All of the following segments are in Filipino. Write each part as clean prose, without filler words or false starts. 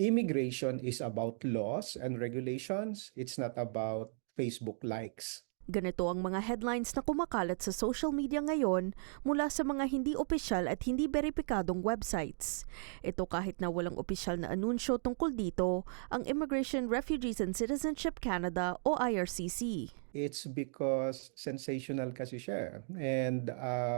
Immigration is about laws and regulations. It's not about Facebook likes. Ganito ang mga headlines na kumakalat sa social media ngayon mula sa mga hindi opisyal at hindi beripikadong websites. Ito kahit na walang opisyal na anunsyo tungkol dito, ang Immigration, Refugees and Citizenship Canada o IRCC. It's because sensational kasi siya. And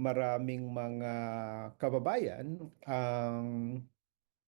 maraming mga kababayan ang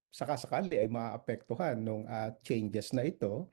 sakasakali ay maapektuhan ng changes na ito.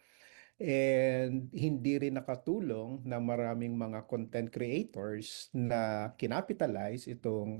And hindi rin nakatulong na maraming mga content creators na kinapitalize itong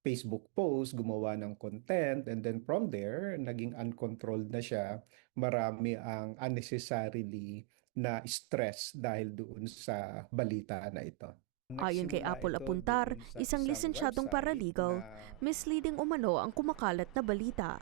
Facebook post, gumawa ng content, and then from there, naging uncontrolled na siya. Marami ang unnecessarily na stress dahil doon sa balita na ito. Ayon kay Nagsimula Apple ito Apuntar, doon sa isang lisensyadong website paralegal, na misleading umano ang kumakalat na balita.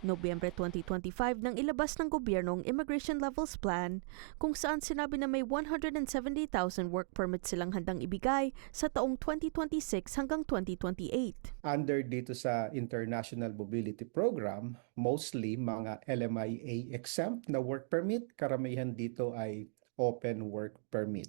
Nobyembre 2025 nang ilabas ng gobyerno ang Immigration Levels Plan kung saan sinabi na may 170,000 work permits silang handang ibigay sa taong 2026 hanggang 2028. Under dito sa International Mobility Program, mostly mga LMIA exempt na work permit, karamihan dito ay open work permit.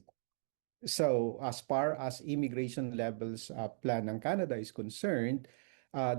So as far as immigration levels plan ng Canada is concerned,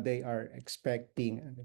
they are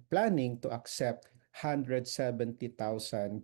planning to accept 170,000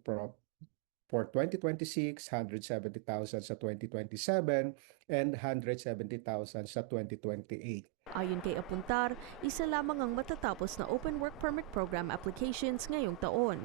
for 2026, 170,000 sa 2027, and 170,000 sa 2028. Ayon kay Apuntar, isa lamang ang matatapos na Open Work Permit Program applications ngayong taon,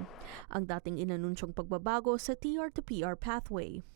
ang dating inanunsyong pagbabago sa TR to PR pathway.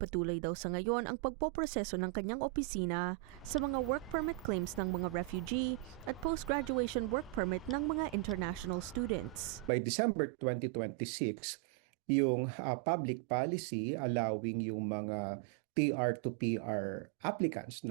Patuloy daw sa ngayon ang pagpoproseso ng kanyang opisina sa mga work permit claims ng mga refugee at post-graduation work permit ng mga international students. By December 2026, yung public policy allowing yung mga TR to PR applicants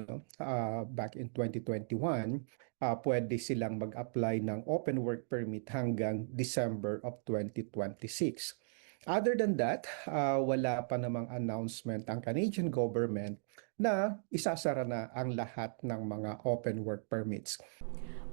back in 2021, pwede silang mag-apply ng open work permit hanggang December of 2026. Other than that, wala pa namang announcement ang Canadian government na isasara na ang lahat ng mga open work permits.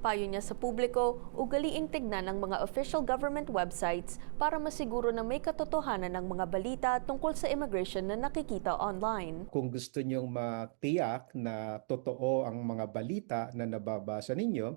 Payo niya sa publiko, ugaliing tignan ng mga official government websites para masiguro na may katotohanan ng mga balita tungkol sa immigration na nakikita online. Kung gusto niyong matiyak na totoo ang mga balita na nababasa ninyo,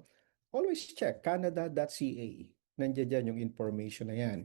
always check canada.ca. Nandiyan dyan yung information na yan.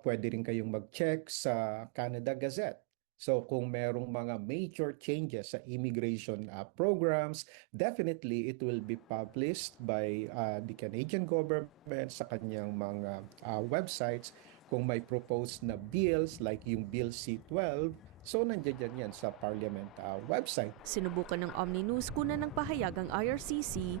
Pwede rin kayong mag-check sa Canada Gazette. So kung merong mga major changes sa immigration programs, definitely it will be published by the Canadian government sa kanyang mga websites. Kung may proposed na bills like yung Bill C-12, so nandiyan yan sa Parliament website. Sinubukan ng Omni News kunan ng pahayag ang IRCC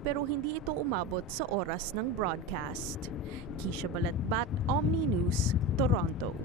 pero hindi ito umabot sa oras ng broadcast. Kisha Balatbat, Omni News, Toronto.